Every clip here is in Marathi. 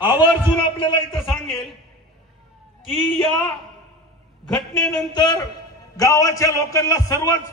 आवर्जून आपल्याला इथं सांगेल की या घटनेनंतर गावाच्या लोकांना सर्वच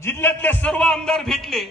जिल्ह्यातले सर्व आमदार भेटले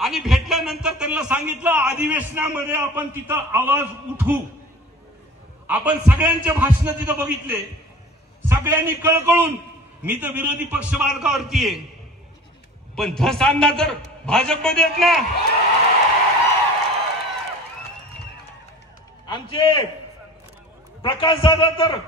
आणि भेटल्यानंतर त्यांना सांगितलं अधिवेशनामध्ये आपण तिथं आवाज उठवू. आपण सगळ्यांचे भाषण तिथं बघितले. सगळ्यांनी कळकळून मी तर विरोधी पक्ष मार्गावरती आहे, पण धस अण्णा तर भाजपमध्ये आहेत ना. आमचे प्रकाश दादा तर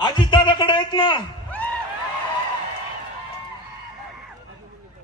अजितदादाकडे आहेत ना.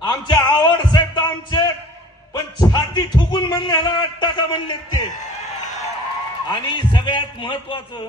आमचे आवड साहेब तर आमचे पण छाती ठुकून म्हणले ह्याला 8 टाका म्हणलेत ते. आणि सगळ्यात महत्वाचं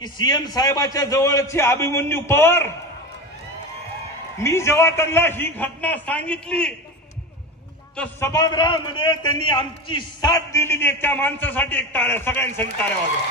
की सीएम साहेबाच्या जवळचे अभिमन्यू पवार, मी जेव्हा त्यांना ही घटना सांगितली तर सभागृहामध्ये त्यांनी आमची साथ दिलेली आहे. त्या माणसासाठी एक टाळ्या, सगळ्यांसाठी टाळ्या वाजवा.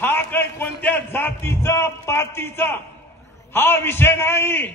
हा काही कोणत्या जातीचा पातीचा हा विषय नाही.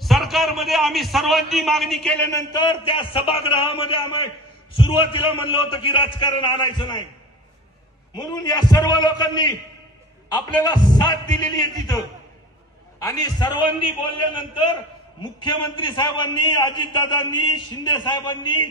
सरकारमध्ये आम्ही सर्वांनी मागणी केल्यानंतर त्या सभागृहामध्ये आम्ही सुरुवातीला म्हणलं होतं की राजकारण आणायचं नाही, म्हणून या सर्व लोकांनी आपल्याला साथ दिलेली आहे तिथं. आणि सर्वांनी बोलल्यानंतर मुख्यमंत्री साहेबांनी, अजितदादांनी, शिंदे साहेबांनी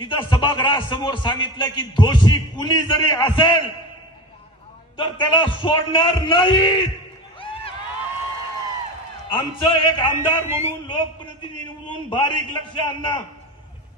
तिथं सभागृहासमोर सांगितलं की दोषी कुणी जरी असेल तर त्याला सोडणार नाही. आमचं एक आमदार म्हणून, लोकप्रतिनिधी म्हणून बारीक लक्ष अण्णा,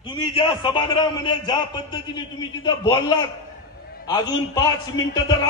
तुम्ही ज्या सभागृहामध्ये ज्या पद्धतीने तुम्ही तिथं बोललात, अजून 5 मिनिटं जर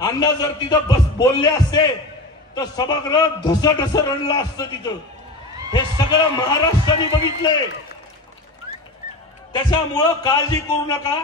अण्णा जर तिथं बोलले असते तर सभागृह ढसढस रडलं असतं तिथं. हे सगळं महाराष्ट्राने बघितलंय. त्याच्यामुळं काळजी करू नका.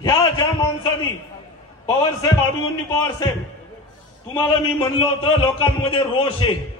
ह्या ज्या माणसांनी, पवार साहेब, अभिमन्यू पवार साहेब, तुम्हाला मी म्हणलं होतं लोकांमध्ये रोष आहे,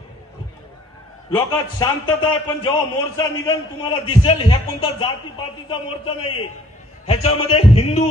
लोकात शांतता आहे, पण जेव्हा मोर्चा निघेल तुम्हाला दिसेल ह्या कोणता जातीपातीचा मोर्चा नाहीये. ह्याच्यामध्ये हिंदू,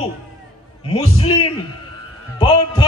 मुस्लिम, बौद्ध,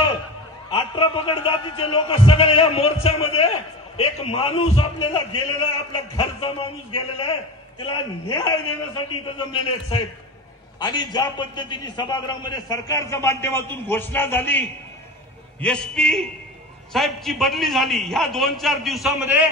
18 पगड जातीचे लोक सगळे या मोर्चामध्ये. एक माणूस आपल्याला गेलेला आहे, आपल्या घरचा माणूस गेलेला आहे, त्याला न्याय देण्यासाठी इथं जमलेले आहेत साहेब. आणि ज्या पद्धतीने सभागृहामध्ये सरकारच्या माध्यमातून घोषणा झाली, एसपी साहेबची बदली झाली, ह्या 2-4 दिवसामध्ये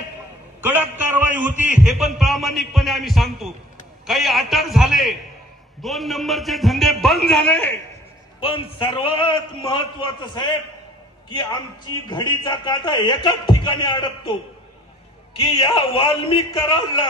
कडक कारवाई होती, हे पण प्रामाणिकपणे आम्ही सांगतो. काही अटक झाले, 2 नंबरचे धंदे बंद झाले, पण सर्वात महत्वाचं साहेब की आमची घडीचा काटा एकाच ठिकाणी अडकतो की या वाल्मिक कराडला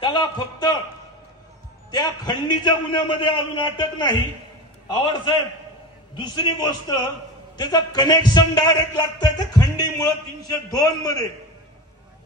त्याला फक्त त्या खंडीच्या गुन्ह्यामध्ये अजून अटक नाही. आवर साहेब, दुसरी गोष्ट त्याचं कनेक्शन डायरेक्ट लागतंय त्या खंडीमुळे 302 मध्ये.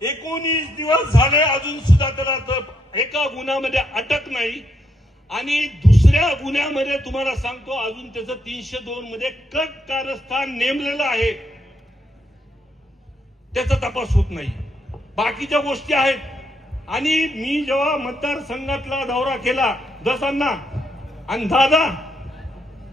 19 दिवस झाले अजून सुद्धा त्याला एका गुन्ह्यामध्ये अटक नाही. आणि दुसऱ्या गुन्ह्यामध्ये तुम्हाला सांगतो अजून त्याचं 302 मध्ये कट कारस्थान नेमलेलं आहे, त्याचा तपास होत नाही. बाकीच्या गोष्टी आहेत. आणि मी जेव्हा मतदारसंघातला दौरा केला दसांना आणि दादा,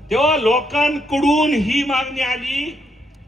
तेव्हा लोकांकडून ही मागणी आली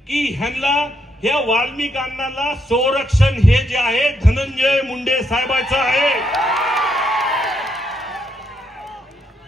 की ह्यांना, ह्या वाल्मिक अण्णाला संरक्षण हे जे आहे धनंजय मुंडे साहेबांचं आहे.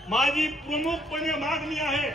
माझी प्रमुखपणे मागणी आहे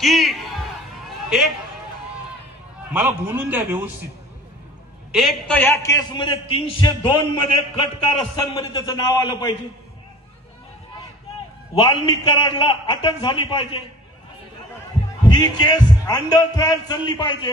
की एक, मला बोलून द्या व्यवस्थित, एक तर या केसमध्ये 302 मध्ये कट कारस्थानमध्ये त्याचं नाव आलं पाहिजे, वाल्मिक कराडला अटक झाली पाहिजे, ही केस अंडर ट्रायल चालली पाहिजे,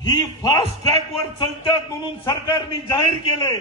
ही फास्ट ट्रॅकवर चालतात म्हणून सरकारने जाहीर केलंय.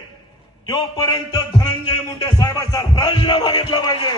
तोपर्यंत धनंजय मुंडे साहेबांचा राजीनामा घेतला पाहिजे.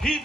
ही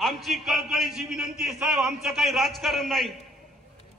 आमची कळकळीची विनंती आहे साहेब. आमचं काही राजकारण नाही.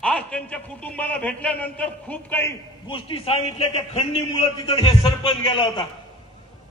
आज त्यांच्या कुटुंबाला भेटल्यानंतर खूप काही गोष्टी सांगितल्या. त्या खंडीमुळे तिथं हे सरपंच गेला होता,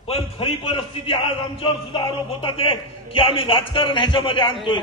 पण खरी परिस्थिती आज आमच्यावर सुद्धा आरोप होता ते की आम्ही राजकारण ह्याच्यामध्ये आणतोय.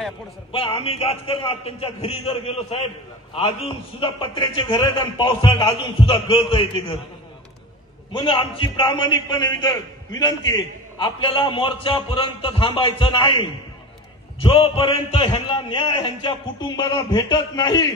पण आम्ही राजकारण त्यांच्या घरी जर गेलो साहेब, अजून सुद्धा पत्र्याचे घर आहेत आणि पावसाळ्यात अजून सुद्धा गळत आहे ते घर. म्हणून आमची प्रामाणिकपणे विनंती आहे, आपल्याला मोर्चापर्यंत थांबायचं नाही. जोपर्यंत ह्यांना न्याय ह्यांच्या कुटुंबाला भेटत नाही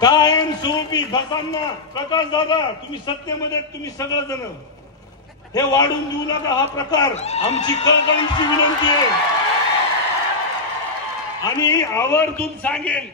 कायमस्वरूपी घसांना प्रकाश दादा तुम्ही सत्तेमध्ये तुम्ही सगळेजण हे वाढून देऊ नका हा प्रकार आमची कळकळीची विनंती आहे आणि आवर्जून सांगेल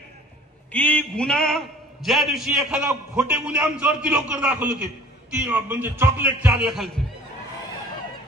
की गुन्हा ज्या दिवशी एखादा खोटे गुन्हे आमच्यावरती लवकर दाखल होते ती म्हणजे चॉकलेट 4 लाखांचे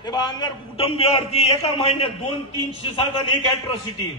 ते अंगर कुटुंबियावरती एका महिन्यात 200-300 आणि एक अॅट्रॉसिटी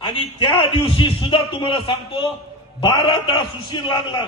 आणि त्या दिवशी सुद्धा तुम्हाला सांगतो 12 तास उशीर लागला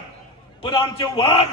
पण आमचे वाघ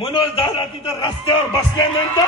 मनोज दादा तिथं रस्त्यावर बसल्यानंतर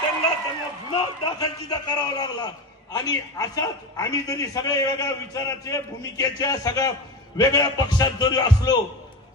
त्यांना गुन्हा दाखल तिथं करावा लागला आणि अशाच आम्ही जरी सगळ्या वेगळ्या विचाराचे भूमिकेच्या सगळ्या वेगळ्या पक्षात जरी असलो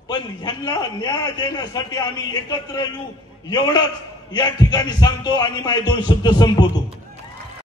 पण ह्यांना न्याय देण्यासाठी आम्ही एकत्र येऊ एवढंच या ठिकाणी सांगतो आणि माझे 2 शब्द संपवतो.